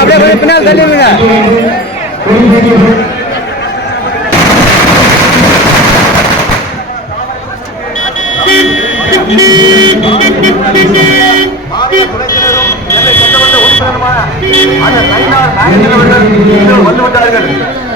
அப்படியே பின்னால் தள்ளிடுங்க.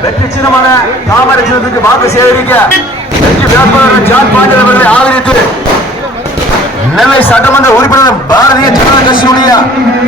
வெற்றி சின்னமான தாமரை சின்னத்துக்கு வாக்கு சேகரிக்க வெற்றி வேட்பாளர் ஜான் பாண்டியன் அவர்களை ஆதரித்து நெல்லை சட்டமன்ற உறுப்பினர் பாரதிய ஜனதா கட்சியினுடைய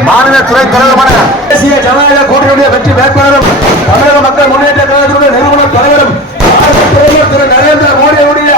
மாநில துறை தலைவருமான தேசிய ஜனநாயக கூட்டணியுடைய வெற்றி வேட்பாளரும் தமிழக மக்கள் முன்னேற்ற கழகத்தினுடைய நிறுவன தலைவரும் பிரதமர் திரு நரேந்திர மோடியுடைய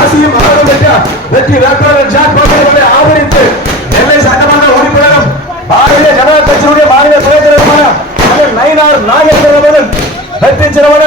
ஆசியும் ஆதரவு பெற்ற வெற்றி வேட்பாளர் ஜான் பாண்டியன் அவர்களை ஆதரித்து நெல்லை சட்டமன்ற உறுப்பினரும் பாரதிய ஜனதா கட்சியினுடைய மாநில துறை தலைவருமான நயினார் நாகேந்திரன் அவர்கள் வெற்றி சின்னமான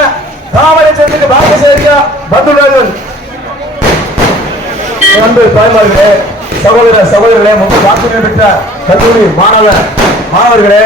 தாமரை சின்னத்துக்கு வாக்கு சேகரிக்க வந்துள்ளார்கள். அன்பு தாய்மார்களே, சகோதர சகோதரர்களே, முன்பு வாக்குரிமை பெற்ற கல்லூரி மாணவர்களே,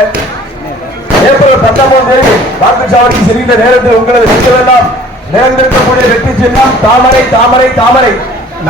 ஏப்ரல் 19 வாக்குச்சாவடிக்கு செல்கின்ற நேரத்தில் உங்களது வீட்டெல்லாம் நிறைந்திருக்கக்கூடிய வெற்றி சின்னம் தாமரை தாமரை தாமரை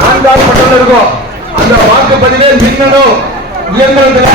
4வது பட்டம் இருக்கும். அந்த வாக்குப்பதிவே மின்னணு இயந்திரத்தில்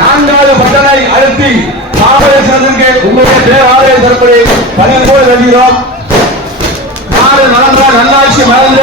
4வது பட்டனை அழுத்தி தாமரை சின்னத்திற்கு உங்களுடைய தேவாலய தரப்படி பதிவு போல் எழுதுகிறோம். நாடு நலன்ற நல்லாட்சி மலர்ந்த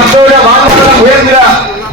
மக்களுடைய வாழ்வாதாரம் உயர்ந்த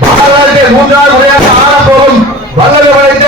பாரதத்தை 3வது முறையாக ஆளப்போகும் வல்லமை படைத்த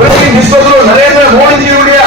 உலகின் விஸ்வகுரு நரேந்திர மோடிஜியுடைய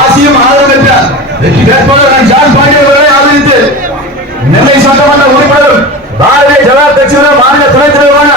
ஆசியும் ஆதரவு பெற்ற வெற்றி வேட்பாளர் ஜான் பாண்டியன் அவர்களை ஆதரித்து நெல்லை சட்டமன்ற உறுப்பினர் பாரதிய ஜனதா கட்சியுடைய மாநில துணைத் தலைவரான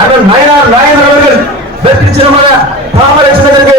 அண்ணன் நயினார் நாகேந்திரன் அவர்கள் வெற்றி சின்னமான தாமரை சின்னத்திற்கு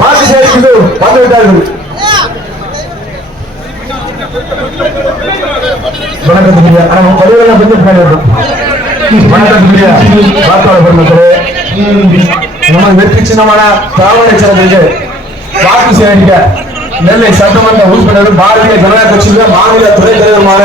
வாக்கு சேகரித்து வந்துவிட்டார்கள். வெற்றி சின்னமான தாமரை சின்னத்திற்கு வாக்கு சேகரிக்க நெல்லை சட்டமன்ற உறுப்பினரும் பாரதிய ஜனதா கட்சியுடைய மாநில துணைத் தலைவருமான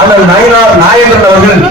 அண்ணன் நயினார் நாகேந்திரன் அவர்கள்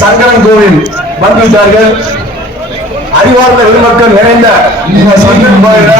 சங்கரன் கோவில் வந்துவிட்டார்கள். அறிவார்ந்த பெருமக்கள் நிறைந்த இந்த சங்கரன் கோவில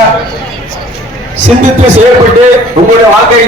சிந்தித்து செய்யப்பட்டு உங்களுடைய வாக்கை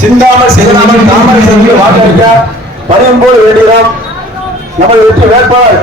சிந்தாமல் சிதறாமல் தாமரை சின்னத்திற்கு வாக்களிக்க பணியும்போது வேண்டுகிறோம். நமது வெற்றி வேட்பாளர்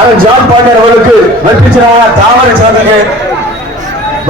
அண்ணன் ஜான் பாண்டியன் அவர்களுக்கு வெற்றி சின்னமான தாமரை சின்னத்திற்கு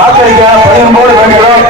வாக்களிக்க பணியும்போது வேண்டுகிறோம்.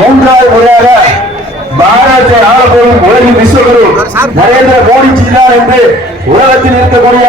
3வது முறையாக பாரதத்தை ஆளப்போகும் உலகின் விஸ்வகுரு நரேந்திர மோடிஜி தான் என்று உலகத்தில் இருக்கக்கூடிய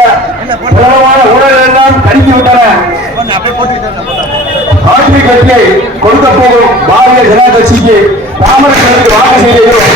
பிரபலமான ஊழல் எல்லாம் கடித்துவிட்டன. ஆட்சி கட்சியை கொடுக்க போகும் பாரதிய ஜனதா கட்சிக்கு தாமரை சின்னத்துக்கு வாக்கு செய்கிறோம்.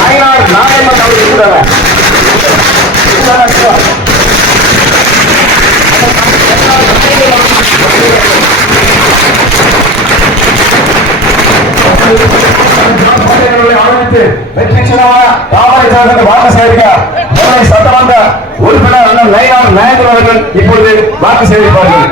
நயினார் நாகேந்திரன் அவர்கள் இருக்கிறார். வெற்றி சின்னமான தாமரை சின்னத்திற்கு வாக்கு சேகரிக்க நெல்லை சட்டமன்ற உறுப்பினர் அண்ணன் நயினார் நாகேந்திரன் அவர்கள் இப்பொழுது வாக்கு சேகரிப்பார்கள்.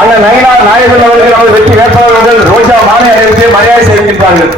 அண்ணன் நயினார் நாகேந்திரன் அவர்கள் அவர் வெற்றி வேட்பாளர்கள் ரோஜா மாலை அணிவித்து மரியாதை செய்கின்றார்கள்.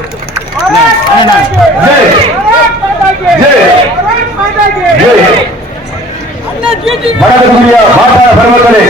வணக்கத்துக்குரிய வாக்காளர் பெருமக்களே,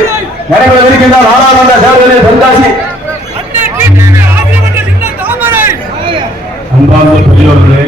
நடைபெறவிருக்கின்ற நாடாளுமன்ற தேர்தலில் தென்காசி அன்பார்ந்த பெரியோர்களே,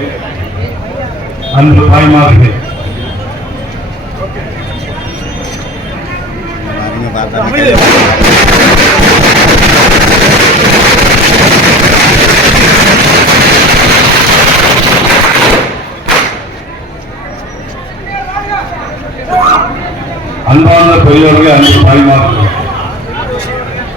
அன்பு தாய்மார்களே, அன்பார்ந்த பெரியோர்களே, அன்பு தாய்மார்களே,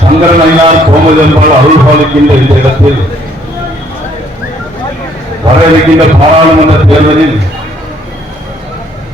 சங்கரன் நயினார் கோமதி அம்பாள் அருள் பாலிக்கின்ற இந்த இடத்தில் வர இருக்கின்ற பாராளுமன்ற தேர்தலில்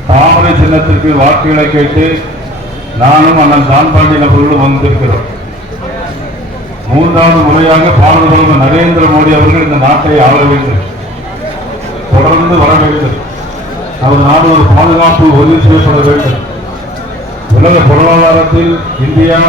தாமரை சின்னத்திற்கு வாக்குகளை கேட்டு நானும் அண்ணன் ஜான் பாண்டியன் அவர்களும் வந்திருக்கிறோம். 3வது முறையாக பாரத பிரதமர் நரேந்திர மோடி அவர்கள் இந்த நாட்டை ஆள வேண்டும், தொடர்ந்து வர வேண்டும். அவர் நாடு ஒரு பாதுகாப்பு உறுதி செய்யப்பட வேண்டும். உலக பொருளாதாரத்தில் இந்தியா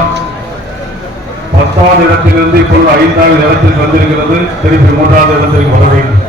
10வது இடத்திலிருந்து இப்பொழுது 5வது இடத்தில் வந்திருக்கிறது. திருப்பி 3வது இடத்திற்கு வர வேண்டும்.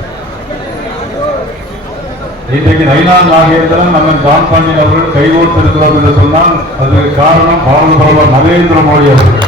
இன்றைக்கு நயினார் நாகேந்திரன் அண்ணன் ஜான் பாண்டியன் அவர்கள் கைகோர்த்திருக்கிறோம் என்று சொன்னால் அதற்கு காரணம் பாரத பிரதமர் நரேந்திர மோடி அவர்கள்.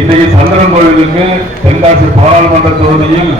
இன்றைக்கு சந்திரன் கோவிலுக்கு தென்காசி பாராளுமன்ற தொகுதியில்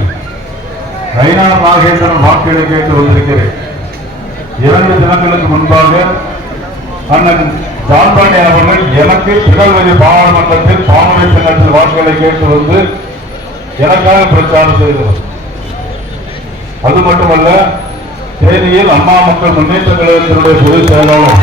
நயினார் நாகேந்திரன் வாக்குகளை கேட்டு வந்திருக்கிறேன். 2 தினங்களுக்கு முன்பாக அண்ணன் ஜான் பாண்டியன் அவர்கள் எனக்கு திருநெல்வேலி பாராளுமன்றத்தில் தாமரை சின்னத்தில் வாக்குகளை கேட்டு வந்து எனக்காக பிரச்சாரம் செய்தவர். அது மட்டுமல்ல, தேனியில் அம்மா மக்கள் முன்னேற்ற கழகத்தினுடைய பொதுச் செயலாளர்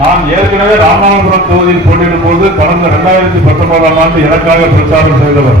நான் ஏற்கனவே ராமநாதபுரம் தொகுதியில் போட்டியிடும் போது கடந்த 2019ஆம் ஆண்டு எனக்காக பிரச்சாரம் செய்தவர்.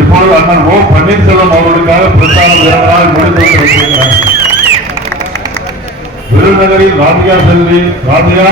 இப்பொழுது அண்ணன் ஓ பன்னீர்செல்வம் அவர்களுக்காக பிரச்சாரம் 2 நாள் முடித்திருக்கிறார். விருதுநகரில் ராதிகா செல்வி ராதிகா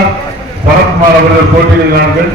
சரத்குமார் அவர்கள் போட்டியிடுகிறார்கள்.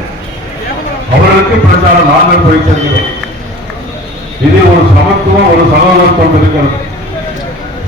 அவர்களுக்கு பிரச்சாரம் நாங்கள் போய் செல்கிறோம். இது ஒரு சமத்துவம், ஒரு சகோதரத்துவம் இருக்கிறது.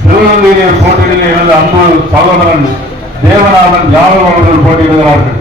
சிவகங்கையில் போட்டியிட எனது அன்பு சகோதரன் தேவநாதன் யாதவ் அவர்கள் போட்டியிடுகிறார்கள்.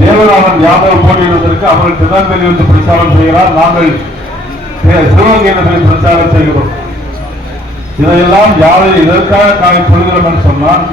தேவநாதன் யாதவ் போட்டியிடுவதற்கு அவர்கள் திருநெல்வேலி வந்து பிரச்சாரம் செய்கிறார். நாங்கள் சிவகங்கையில் பிரச்சாரம் செய்கிறோம். இதையெல்லாம் யாரை இதற்காக நாங்கள் சொல்கிறோம் என்று சொன்னால்,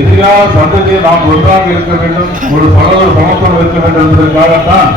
எதிராக சந்ததியை நாம் ஒன்றாக இருக்க வேண்டும், ஒரு சகோதர சமத்துவம் இருக்க வேண்டும் என்பதற்காகத்தான்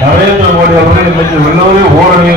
நரேந்திர மோடி அவர்கள் இன்றைக்கு வெள்ளவரை ஓரணியை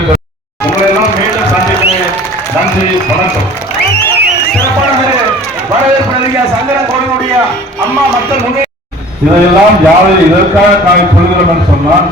உங்களெல்லாம் மீண்டும் சந்திக்கிறேன். நன்றி, வணக்கம். சந்திரன் கோவிலுடைய அம்மா மக்கள் இதையெல்லாம் யாரை இதற்காக நாங்கள் சொல்கிறோம் என்று சொன்னால்,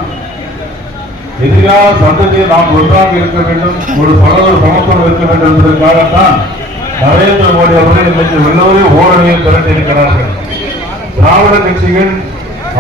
எதிராக சந்ததியை நாம் ஒன்றாக இருக்க வேண்டும், ஒரு சகோதர சமத்துவம் இருக்க வேண்டும் என்பதற்காகத்தான் நரேந்திர மோடி அவர்கள் இன்றைக்கு வெள்ளவரை ஓரணியை திரட்டியிருக்கிறார்கள். திராவிட கட்சிகள்,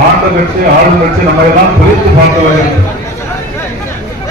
ஆண்ட கட்சி, ஆளும் கட்சி நம்ம எல்லாம் பிரித்து பார்க்க வேண்டும்.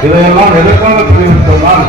இதையெல்லாம் எதற்காக தெரிவித்து சொன்னால்,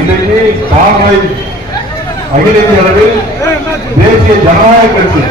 இன்றைக்கு காங்கிரஸ் அகில இந்திய அளவில் தேசிய ஜனநாயக கட்சி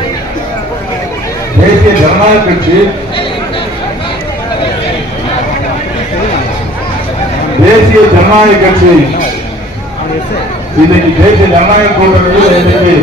இன்னைக்கு தேசிய ஜனநாயக கூட்டணியில் இன்னைக்கு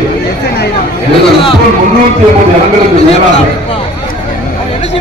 350 இடங்களுக்கு மேலாக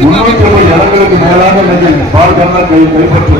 350 இடங்களுக்கு மேலாக இன்னைக்கு பாரதிய ஜனதா கைப்பற்று.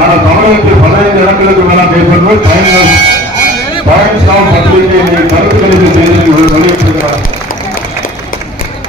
ஆனால் தமிழகத்தில் 15 இடங்களுக்கு மேலாக கைப்பற்றுவது டைம்ஸ் ஆஃப் பத்திரிகை கருத்துக்களை செய்து வெளியிட்டிருக்கிறார்.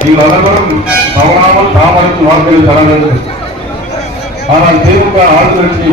நீங்கள் அனைவரும் தவறாமல் தாமரைக்கு வாக்குகளை தர வேண்டும். ஆனால் திமுக ஆளுங்கட்சி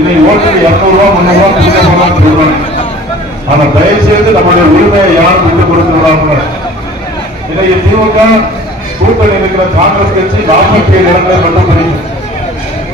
இதை ஓட்டுக்கு 200 ரூபா 300 ரூபா சொல்றாங்க. ஆனால் தயவு செய்து நம்முடைய உரிமையை யாரும் விட்டுக் கொடுக்கிறார்கள். இன்றைக்கு திமுக கூட்டணி இருக்கிற காங்கிரஸ் கட்சி 47 இடங்களை மட்டும் பிடிக்கும்,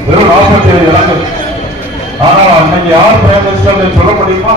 வெறும் 47 இடங்கள். ஆனால் அன்னைக்கு யார் பிரைம் மினிஸ்டர் சொல்ல முடியுமா?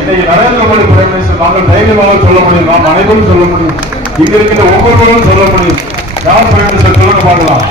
இன்னைக்கு நரேந்திர மோடி பிரைம் மினிஸ்டர். நாங்கள் தைரியமாக சொல்ல முடியும், நாம் அனைவரும் சொல்ல முடியும், இங்க இருக்கிற ஒவ்வொருவரும் சொல்ல முடியும். யார் பிரைம் மினிஸ்டர் சொல்லுங்க பார்க்கலாம்.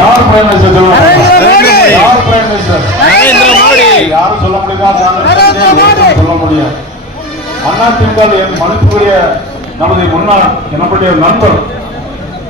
யார் பிரைம் மினிஸ்டர் சொல்லுங்க? யார் பிரைம் மினிஸ்டர்? நரேந்திர மோடி. யாரும் சொல்ல முடியாது, சொல்ல முடியாது. அதிமுக என் மனுக்குரிய நமது முன்னாள் நம்முடைய நண்பர்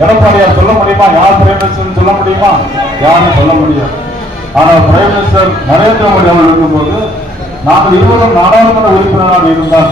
எடப்பாடியார் சொல்ல முடியுமா? யார் பிரைம் மினிஸ்டர் சொல்ல முடியுமா? யாரும் சொல்ல முடியாது. ஆனால் பிரைம் மினிஸ்டர் நரேந்திர மோடி அவர்கள் இருக்கும்போது நாங்கள் இருவரும் நாடாளுமன்ற உறுப்பினராக இருந்தால்,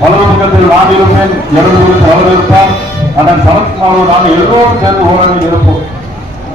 வலது பக்கத்தில் நான் இருப்பேன், இடது பக்கத்தில் அவர் இருப்பார், அதன் சரத்குமாரோடு நாங்கள் எல்லோரும் சேர்ந்து ஓரணியில் இருப்போம்.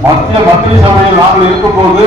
மத்திய சபையில் நாங்கள் இருக்கும் போது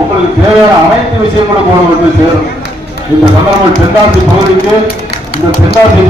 உங்களுக்கு தேவையான அனைத்து விஷயங்களும் கூட வந்து சேரும். இந்த சந்தர்ப்பம் தென்காசி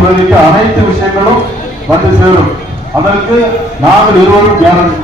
பகுதிக்கு அனைத்து விஷயங்களும் வந்து சேரும். அதற்கு நாங்கள் இருவரும் கேரண்டி.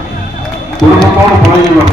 குடும்பத்தோடு பழகியவர்,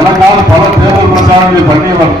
எனக்காக பல தேர்தல் பிரச்சாரங்களை பண்ணியவர்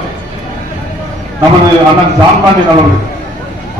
நமது அண்ணன் ஜான் பாண்டியன் அவர்கள்.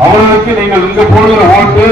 அவர்களுக்கு நீங்கள் இங்கு போடுகிற ஓட்டு,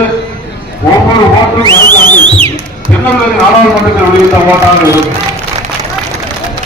ஒவ்வொரு ஓட்டும் திருநெல்வேலி நாடாளுமன்றத்தில் வெளியிட்ட ஓட்டாக இருக்கும்.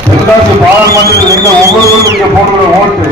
தென்காசி பாராளுமன்றத்தில் இருந்த ஒவ்வொருவரும் இங்கே போடுகிற ஓட்டு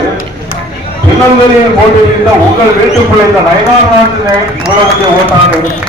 திருநெல்வேலியில் போட்டியிருந்த உங்கள் வீட்டுக்குள்ள இந்த நயினார் நாட்டு ஓட்டாக இருக்கும்.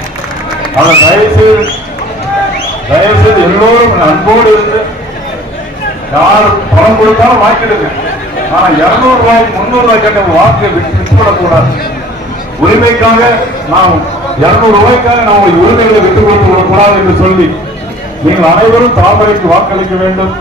அதை தயவுசெய்து எல்லோரும் அன்போடு இருந்து யார் பணம் கொடுத்தாலும் வாங்கிடுங்க. ஆனா 200 ரூபாய்க்கு 300 ரூபாய் கேட்ட வாக்கு விட்டுவிடக்கூடாது. உரிமைக்காக நாம் 200 ரூபாய்க்காக நாம் உரிமைகளை விட்டுக் கொடுத்து விடக்கூடாது என்று சொல்லி நீங்கள் அனைவரும் தாமரைக்கு வாக்களிக்க வேண்டும்.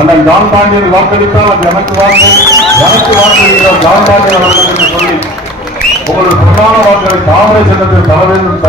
அந்த ஜான் பாண்டியன் வாக்களித்தால் அது எனக்கு வாக்களித்தால் ஜான் பாண்டியன் அவர்களுக்கு சொல்லி உங்களுடைய பிரதான வாக்குகளை தாமரை சின்னத்தில் தர வேண்டும்.